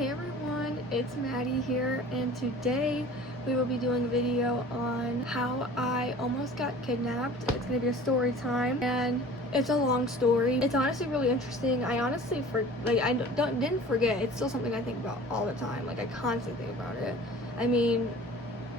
Hey everyone, it's Maddie here, and today we will be doing a video on how I almost got kidnapped. It's going to be a story time, and it's a long story. It's honestly really interesting. I honestly didn't forget. It's still something I think about all the time. Like, I constantly think about it. I mean,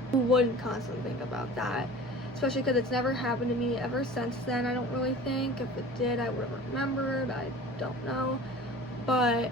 who wouldn't constantly think about that? Especially because it's never happened to me ever since then. I don't really think. If it did, I would have remembered. I don't know. But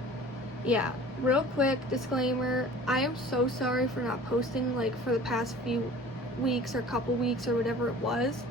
yeah, real quick disclaimer, I am so sorry for not posting like for the past few weeks or couple weeks or whatever it was.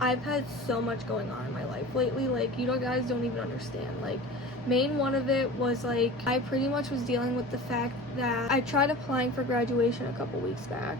I've had so much going on in my life lately, like, you guys don't even understand. Like, main one of it was like I pretty much was dealing with the fact that I tried applying for graduation a couple weeks back,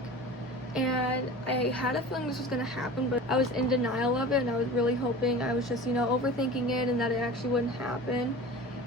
and I had a feeling this was going to happen, but I was in denial of it, and I was really hoping, I was just, overthinking it and that it actually wouldn't happen.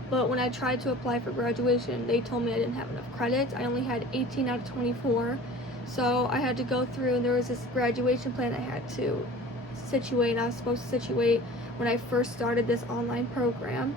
But when I tried to apply for graduation, they told me I didn't have enough credits. I only had 18 out of 24. So I had to go through, and there was this graduation plan I had to situate. I was supposed to situate when I first started this online program,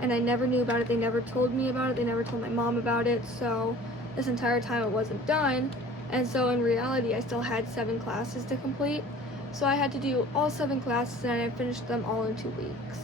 and I never knew about it. They never told me about it. They never told my mom about it. So this entire time it wasn't done. And so in reality, I still had 7 classes to complete. So I had to do all 7 classes, and I finished them all in 2 weeks.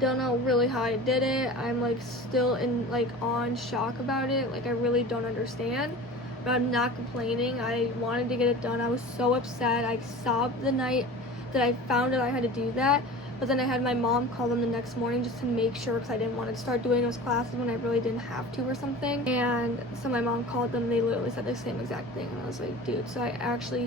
Don't know really how I did it. I'm like still in on shock about it. Like, I really don't understand, but I'm not complaining. I wanted to get it done. I was so upset. I sobbed the night that I found out I had to do that, but then I had my mom call them the next morning just to make sure, because I didn't want to start doing those classes when I really didn't have to or something. And so my mom called them, and they literally said the same exact thing, and I was like, dude, so I actually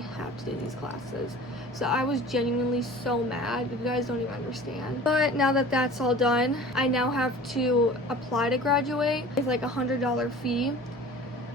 have to do these classes. So I was genuinely so mad. You guys don't even understand. But now that that's all done, I now have to apply to graduate. It's like $100 fee,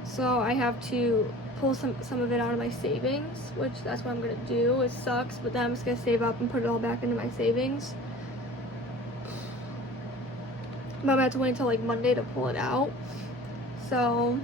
so I have to pull some of it out of my savings, which that's what I'm gonna do. It sucks, but then I'm just gonna save up and put it all back into my savings. But I'm gonna have to wait until like Monday to pull it out, so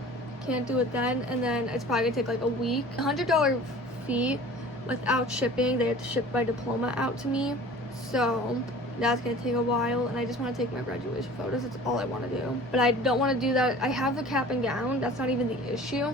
can't do it then. And then it's probably gonna take like a week. $100 fee without shipping. They have to ship my diploma out to me, so that's gonna take a while. And I just want to take my graduation photos. That's all I want to do. But I don't want to do that. I have the cap and gown. That's not even the issue.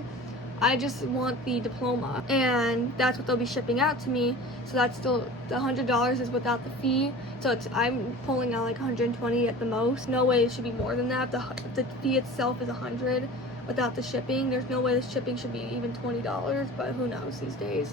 I just want the diploma, and that's what they'll be shipping out to me. So that's still, the $100 is without the fee. So I'm pulling out like 120 at the most. No way it should be more than that. The fee itself is 100 without the shipping. There's no way the shipping should be even $20, but who knows these days.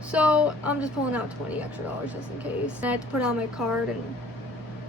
So I'm just pulling out $20 extra just in case. And I have to put on my card and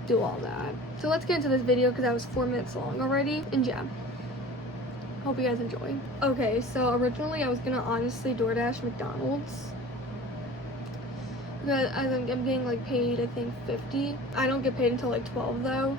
do all that. So let's get into this video, because that was 4 minutes long already. And yeah, hope you guys enjoy. Okay, so originally I was gonna honestly DoorDash McDonald's, because I'm getting like paid, I think, $50. I don't get paid until like 12 though,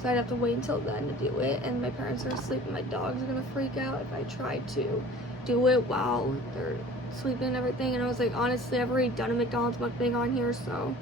so I'd have to wait until then to do it. And my parents are asleep, and my dogs are gonna freak out if I try to do it while they're sleeping and everything. And I was like, honestly, I've already done a McDonald's mukbang on here, so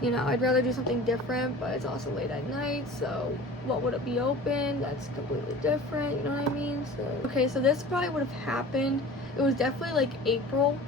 I'd rather do something different. But it's also late at night, so what would it be open? That's completely different, you know what I mean? So okay, so this probably would have happened, it was definitely like April.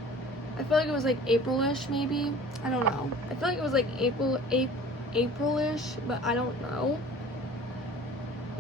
I feel like it was like April-ish, maybe. I don't know. I feel like it was like April-ish, but I don't know.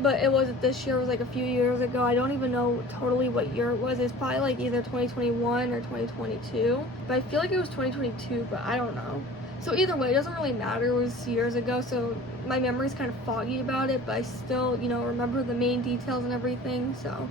But it wasn't this year. It was like a few years ago. I don't even know totally what year it was. It's probably like either 2021 or 2022. But I feel like it was 2022, but I don't know. So either way, it doesn't really matter. It was years ago, so my memory's kind of foggy about it, but I still, remember the main details and everything. So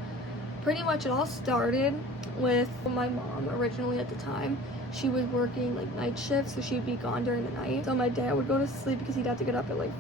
pretty much it all started with my mom. Originally at the time, she was working like night shifts, so she'd be gone during the night. So my dad would go to sleep because he'd have to get up at like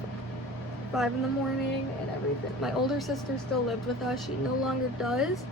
5 in the morning and everything. My older sister still lived with us. She no longer does,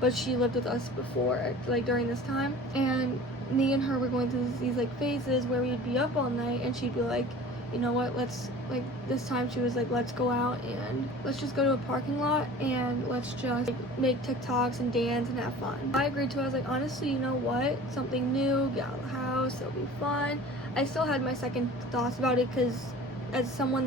but she lived with us before, like during this time. And me and her were going through these like phases where we'd be up all night, and she'd be like, you know what, let's, like, this time she was like, let's go out and let's just go to a parking lot and let's just make TikToks and dance and have fun. I agreed to it. I was like, honestly, you know what, something new, get out of the house, it'll be fun. I still had my second thoughts about it, because as someone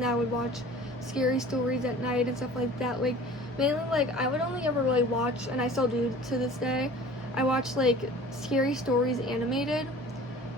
that would watch scary stories at night and stuff like that, like, mainly, like, I would only ever really watch, and I still do to this day, I watch like scary stories animated,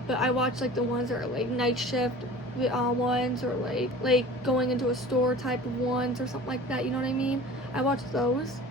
but I watch like the ones that are like night shift ones, or like going into a store type of ones or something like that, you know what I mean? I watch those.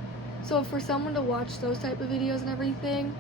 So for someone to watch those type of videos and everything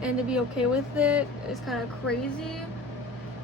and to be okay with it is kind of crazy.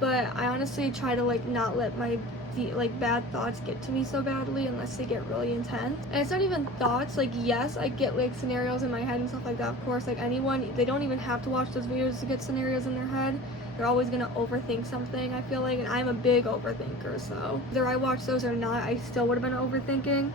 But I honestly try to like not let my like bad thoughts get to me so badly unless they get really intense. And it's not even thoughts, like yes, I get like scenarios in my head and stuff like that, of course. Like anyone, they don't even have to watch those videos to get scenarios in their head. They're always gonna overthink something, I feel like, and I'm a big overthinker, so whether I watch those or not, I still would have been overthinking.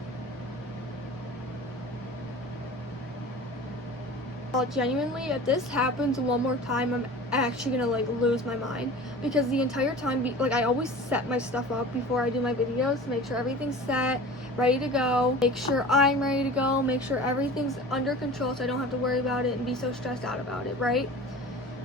Genuinely, if this happens one more time, I'm actually gonna like lose my mind, because the entire time, like, I always set my stuff up before I do my videos to make sure everything's set, ready to go, make sure I'm ready to go, make sure everything's under control so I don't have to worry about it and be so stressed out about it, right?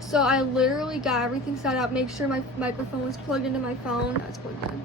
So I literally got everything set up, make sure my microphone was plugged into my phone. That's plugged in.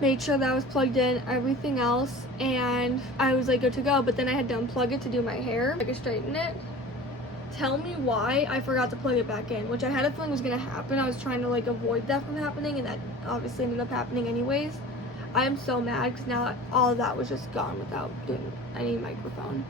Made sure that was plugged in, everything else, and I was like good to go. But then I had to unplug it to do my hair, like straighten it. Tell me why I forgot to plug it back in, which I had a feeling was gonna happen. I was trying to like avoid that from happening, and that obviously ended up happening anyways. I am so mad because now all of that was just gone without doing any microphone.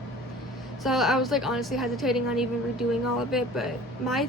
So I was like honestly hesitating on even redoing all of it, but my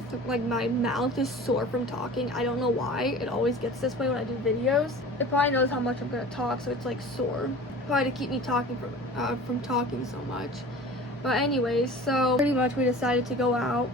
mouth is sore from talking. I don't know why. It always gets this way when I do videos. It probably knows how much I'm gonna talk, so it's like sore. Probably to keep me talking from talking so much. But anyways, so pretty much we decided to go out.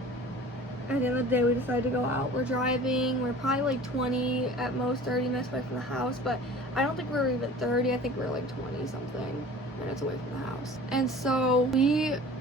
At the end of the day, we decided to go out. We're driving. We're probably like 20, at most 30 minutes away from the house, but I don't think we were even 30. I think we were like 20 something minutes away from the house. And so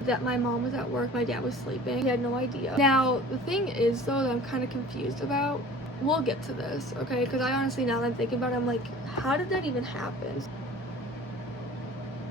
that my mom was at work, my dad was sleeping. He had no idea. Now, the thing is though that I'm kind of confused about, we'll get to this, okay? Because I honestly, now that I'm thinking about it, I'm like, how did that even happen?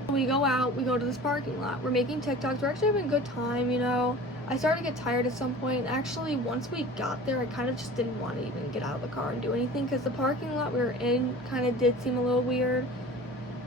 We go out, we go to this parking lot. We're making TikToks. We're actually having a good time, you know. I started to get tired at some point. Actually, once we got there, I kind of just didn't want to even get out of the car and do anything, because the parking lot we were in kind of did seem a little weird.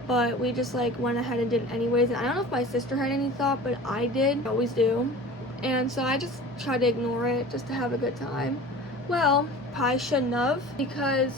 But we just like went ahead and did it anyways. And I don't know if my sister had any thought, but I did. I always do. And so I just tried to ignore it just to have a good time. Well, probably shouldn't have, because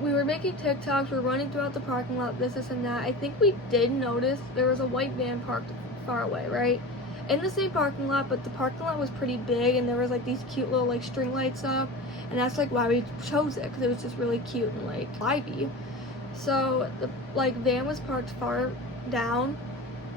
we were making TikToks, we were running throughout the parking lot, this and that. I think we did notice there was a white van parked far away, right? In the same parking lot, but the parking lot was pretty big, and there was like these cute little like string lights up. And that's like why we chose it, because it was just really cute and like lively. So the like van was parked far down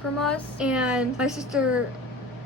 from us, and my sister,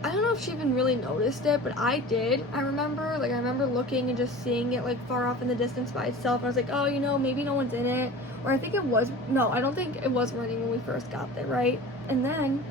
I don't know if she even really noticed it, but I did. I remember looking and just seeing it like far off in the distance by itself. I was like, oh, you know, maybe no one's in it. Or I think it was, no, I don't think it was running when we first got there, right? And then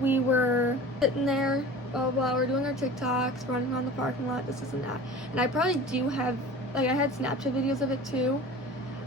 we were sitting there, blah, blah, blah, we're doing our TikToks, running around the parking lot, this and that. And I probably do have, like, I had Snapchat videos of it too.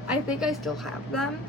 I think I still have them.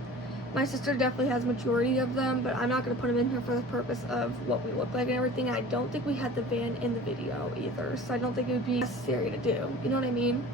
My sister definitely has majority of them, but I'm not going to put them in here for the purpose of what we look like and everything. I don't think we had the van in the video either, so I don't think it would be necessary to do. You know what I mean?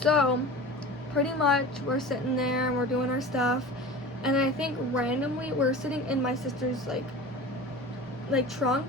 So, pretty much, we're sitting there and we're doing our stuff, and I think randomly we're sitting in my sister's, like trunk.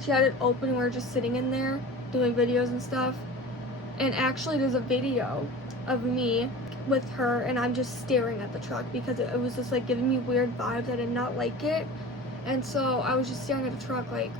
She had it open and we were just sitting in there doing videos and stuff. And actually, there's a video of me with her, and I'm just staring at the truck because it was just like giving me weird vibes. I did not like it, and so I was just staring at the truck, like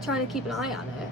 trying to keep an eye on it.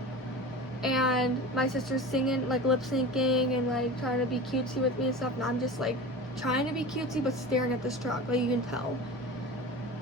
And my sister's singing, like lip syncing and like trying to be cutesy with me and stuff, and I'm just like trying to be cutesy but staring at this truck, like you can tell.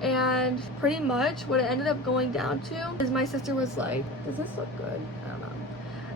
And pretty much what it ended up going down to is my sister was like, does this look good? I don't know.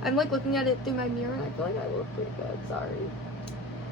I'm like looking at it through my mirror and I feel like I look pretty good, sorry.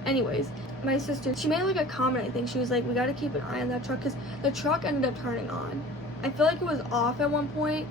Anyways, my sister, she made like a comment, I think. She was like, we gotta keep an eye on that truck, because the truck ended up turning on. I feel like it was off at one point,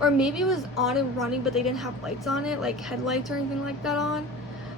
or maybe it was on and running, but they didn't have lights on it, like headlights or anything like that on.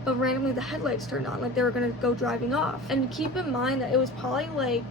But randomly the headlights turned on, like they were gonna go driving off. And keep in mind that it was probably like,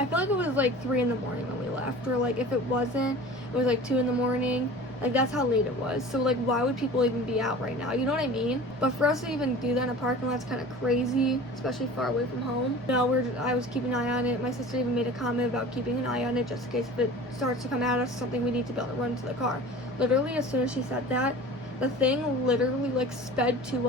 I feel like it was like 3 in the morning when we left, or like if it wasn't, it was like 2 in the morning. Like that's how late it was. So like why would people even be out right now? You know what I mean? But for us to even do that in a parking lot's kind of crazy, especially far away from home. No, I was keeping an eye on it. My sister even made a comment about keeping an eye on it just in case if it starts to come at us, something we need to be able to run to the car. Literally as soon as she said that, The thing literally like sped to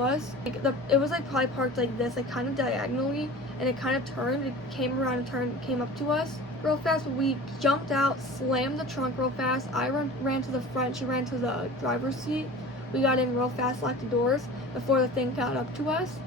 us. Like it was like probably parked like this, like kind of diagonally, and it kind of turned. It came around and turned, came up to us real fast. We jumped out, slammed the trunk real fast. I ran to the front. She ran to the driver's seat. We got in real fast, locked the doors before the thing got up to us.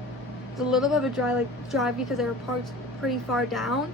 It's a little bit of a drive because they were parked pretty far down,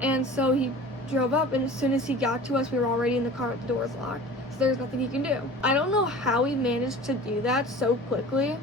and so he drove up, and as soon as he got to us, we were already in the car with the doors locked. So there's nothing he can do. I don't know how he managed to do that so quickly,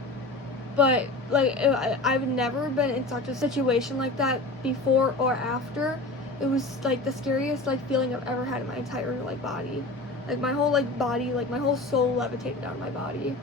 but like I've never been in such a situation like that before or after. It was like the scariest like feeling I've ever had in my entire like body. Like my whole like body, like my whole soul levitated out of my body.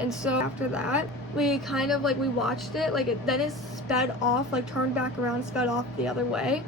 And so after that, we kind of like we watched it, like then it sped off, like turned back around, sped off the other way,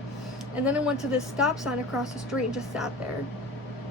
and then it went to this stop sign across the street and just sat there.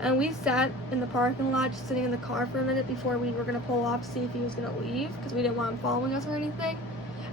And we sat in the parking lot, just sitting in the car for a minute before we were going to pull off to see if he was going to leave, because we didn't want him following us or anything.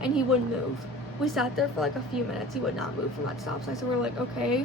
And he wouldn't move. We sat there for like a few minutes. He would not move from that stop sign. So we were like, okay.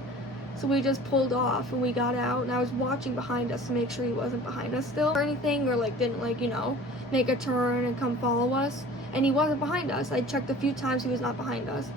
So we just pulled off and we got out. And I was watching behind us to make sure he wasn't behind us still or anything. Or like didn't like, you know, make a turn and come follow us. And he wasn't behind us. I checked a few times. He was not behind us.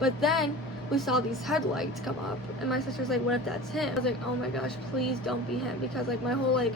But then we saw these headlights come up, and my sister's like, what if that's him? I was like, oh my gosh, please don't be him, because like my whole like,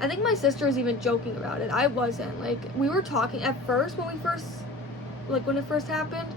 I think my sister was even joking about it. I wasn't. Like, we were talking at first when it first happened,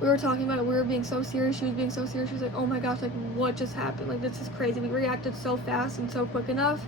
we were talking about it, we were being so serious, she was being so serious, she was like, oh my gosh, like what just happened? Like this is crazy. We reacted so fast and so quick enough,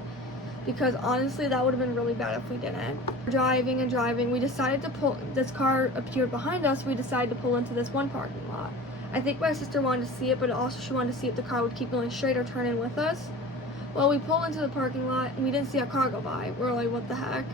because honestly that would have been really bad if we didn't. Driving and driving, we decided to pull, this car appeared behind us, we decided to pull into this one parking lot. I think my sister wanted to see it, but also she wanted to see if the car would keep going straight or turn in with us. Well, we pull into the parking lot, and we didn't see a car go by. We're like, what the heck?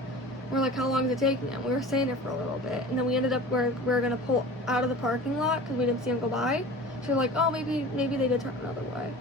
We're like, how long is it taking him? We were staying there for a little bit, and then we ended up where we were going to pull out of the parking lot because we didn't see him go by. So we're like, oh, maybe they did turn another way.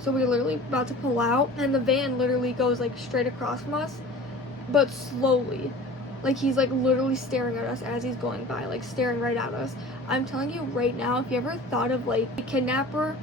So we were literally about to pull out, and the van literally goes like straight across from us, but slowly. Like he's like literally staring at us as he's going by, like staring right at us. I'm telling you right now, if you ever thought of like a kidnapper,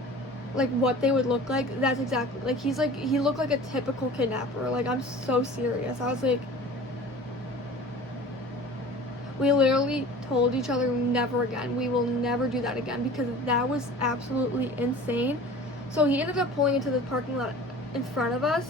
like what they would look like, that's exactly, like he looked like a typical kidnapper. Like I'm so serious. I was like, we literally told each other never again. We will never do that again, because that was absolutely insane. So he ended up pulling into the parking lot in front of us,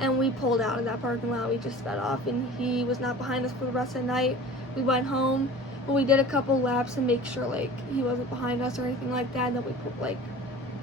and we pulled out of that parking lot. We just sped off, and he was not behind us for the rest of the night. We went home, but we did a couple laps to make sure like he wasn't behind us or anything like that. And then we like,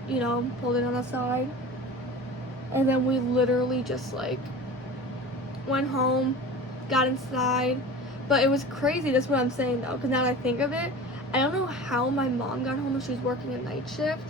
you know, pulled it on the side, and then we literally just like went home, got inside. But it was crazy. That's what I'm saying though, because now that I think of it, I don't know how my mom got home if she was working a night shift,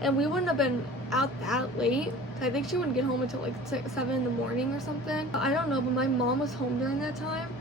and we wouldn't have been out that late. I think she wouldn't get home until like 7 in the morning or something. I don't know, but my mom was home during that time,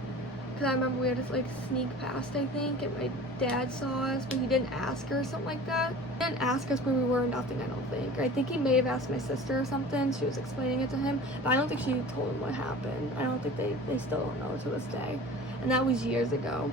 because I remember we had to like sneak past, I think, and my dad saw us, but he didn't ask her or something like that. He didn't ask us where we were or nothing, I don't think. Or I think he may have asked my sister or something. She was explaining it to him, but I don't think she told him what happened. I don't think they still don't know to this day. And that was years ago.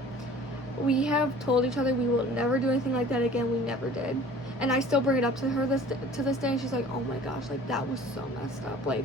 We have told each other we will never do anything like that again. We never did. And I still bring it up to her to this day, and she's like, oh my gosh, like that was so messed up. Like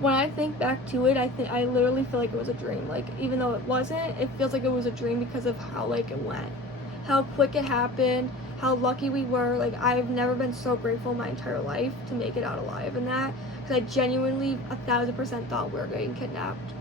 when I think back to it, I literally feel like it was a dream. Like even though it wasn't, it feels like it was a dream because of how like it went, how quick it happened, how lucky we were. Like I've never been so grateful in my entire life to make it out alive in that, because I genuinely 1000% thought we were getting kidnapped.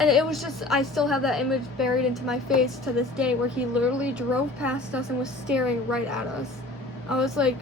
And it was just, I still have that image buried into my face to this day, where he literally drove past us and was staring right at us. I was like,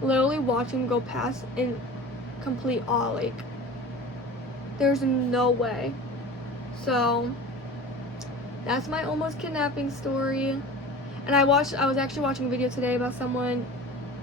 literally watching him go past in complete awe. Like, there's no way. So, that's my almost kidnapping story. And I was actually watching a video today about someone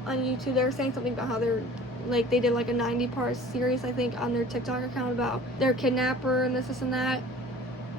on YouTube. They were saying something about how they did like a 90-part series, I think, on their TikTok account about their kidnapper and this and that.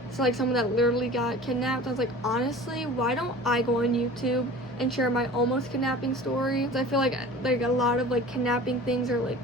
It's like someone that literally got kidnapped. I was like, honestly, why don't I go on YouTube and share my almost kidnapping story? Because I feel like a lot of like kidnapping things are like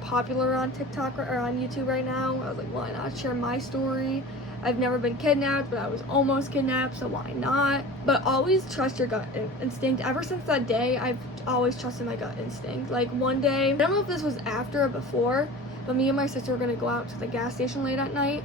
popular on TikTok or on YouTube right now. I was like, why not share my story? I've never been kidnapped, but I was almost kidnapped, so why not? But always trust your gut instinct. Ever since that day, I've always trusted my gut instinct. Like one day, I don't know if this was after or before, but me and my sister were gonna go out to the gas station late at night.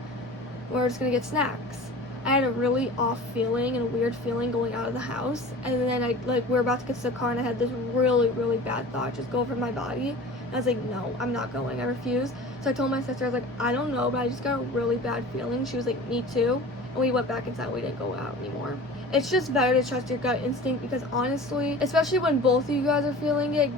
We were just gonna get snacks. I had a really off feeling and a weird feeling going out of the house, and then we were about to get to the car, and I had this really, really bad thought just go over my body. And I was like, no, I'm not going. I refused. So I told my sister, I was like, I don't know, but I just got a really bad feeling. She was like, me too. And we went back inside. We didn't go out anymore. It's just better to trust your gut instinct, because honestly, especially when both of you guys are feeling it,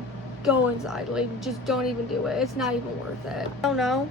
go inside. Like, just don't even do it. It's not even worth it. I don't know.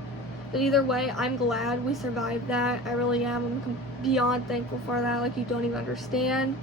But either way, I'm glad we survived that. I really am. I'm beyond thankful for that. Like, you don't even understand.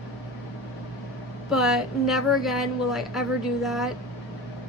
But never again will I ever do that.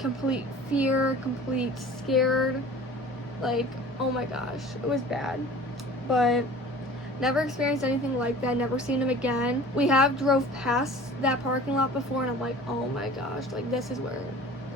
Complete fear, complete scared. Like, oh my gosh, it was bad. But never experienced anything like that. Never seen him again. We have drove past that parking lot before, and I'm like, oh my gosh, like, this is where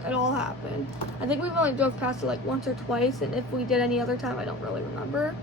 it all happened. I think we've only drove past it like once or twice, and if we did any other time, I don't really remember.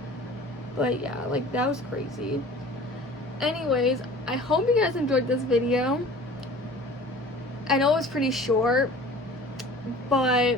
But yeah, like, that was crazy. Anyways, I hope you guys enjoyed this video. I know it was pretty short, but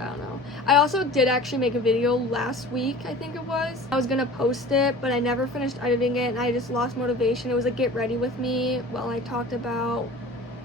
I don't know. I also did actually make a video last week, I think it was. I was gonna post it, but I never finished editing it, and I just lost motivation. It was a get ready with me while I talked about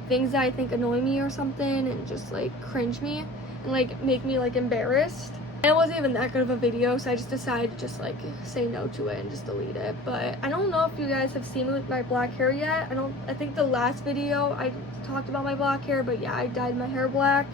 things that I think annoy me or something, and just like cringe me and like make me like embarrassed. And it wasn't even that good of a video, so I just decided to just like say no to it and just delete it. But I don't know if you guys have seen me with my black hair yet. I think the last video I talked about my black hair, but yeah, I dyed my hair black.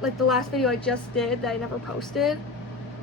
Like the last video I just did that I never posted.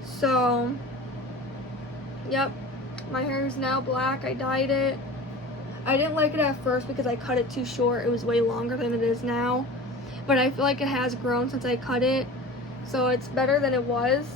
So yep, my hair is now black. I dyed it. I didn't like it at first because I cut it too short. It was way longer than it is now, but I feel like it has grown since I cut it, so it's better than it was.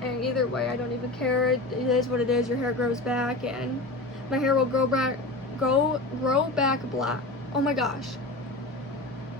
And either way, I don't even care. It is what it is. Your hair grows back, and my hair will grow back black. Oh my gosh,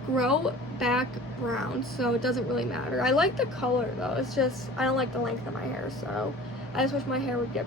grow back brown, so it doesn't really matter. I like the color though. It's just I don't like the length of my hair, so I just wish my hair would get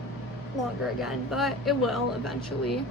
longer again, but it will eventually.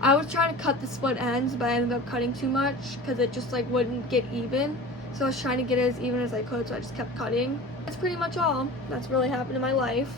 I was trying to cut the split ends, but I ended up cutting too much because it just like wouldn't get even. So I was trying to get it as even as I could, so I just kept cutting. That's pretty much all that's really happened in my life.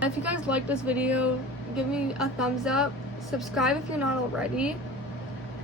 If you guys like this video, give me a thumbs up, subscribe if you're not already,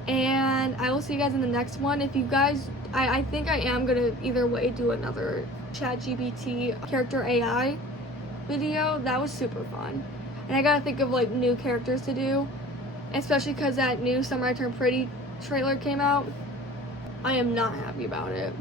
and I will see you guys in the next one. If you guys, I think I am gonna either way do another ChatGPT character AI video. That was super fun, and I gotta think of like new characters to do. Especially because that new Summer I Turned Pretty trailer came out. I am not happy about it.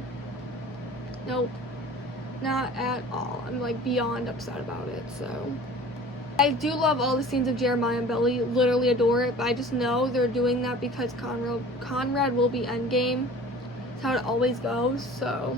Nope. Not at all. I'm like beyond upset about it, so. I do love all the scenes of Jeremiah and Belly. Literally adore it, but I just know they're doing that because Conrad will be endgame. That's how it always goes, so.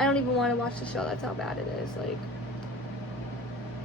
I don't even want to watch the show. That's how bad it is. Like.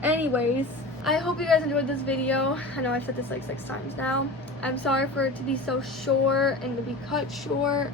Anyways. I hope you guys enjoyed this video. I know I've said this like 6 times now. I'm sorry for it to be so short and to be cut short,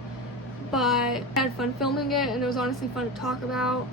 but I had fun filming it, and it was honestly fun to talk about.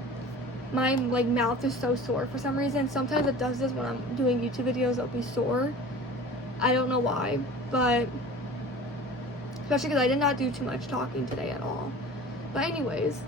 My like mouth is so sore for some reason. Sometimes it does this when I'm doing YouTube videos. It'll be sore. I don't know why, but especially because I did not do too much talking today at all. But anyways,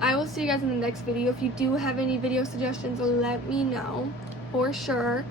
I will see you guys in the next video. If you do have any video suggestions, let me know. For sure.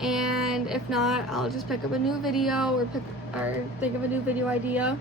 And if not, I'll just pick up a new video or think of a new video idea.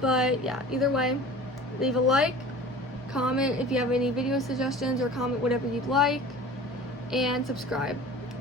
But yeah, either way, leave a like, comment if you have any video suggestions, or comment whatever you'd like, and subscribe.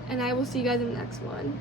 And I will see you guys in the next one.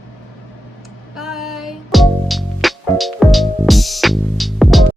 Bye.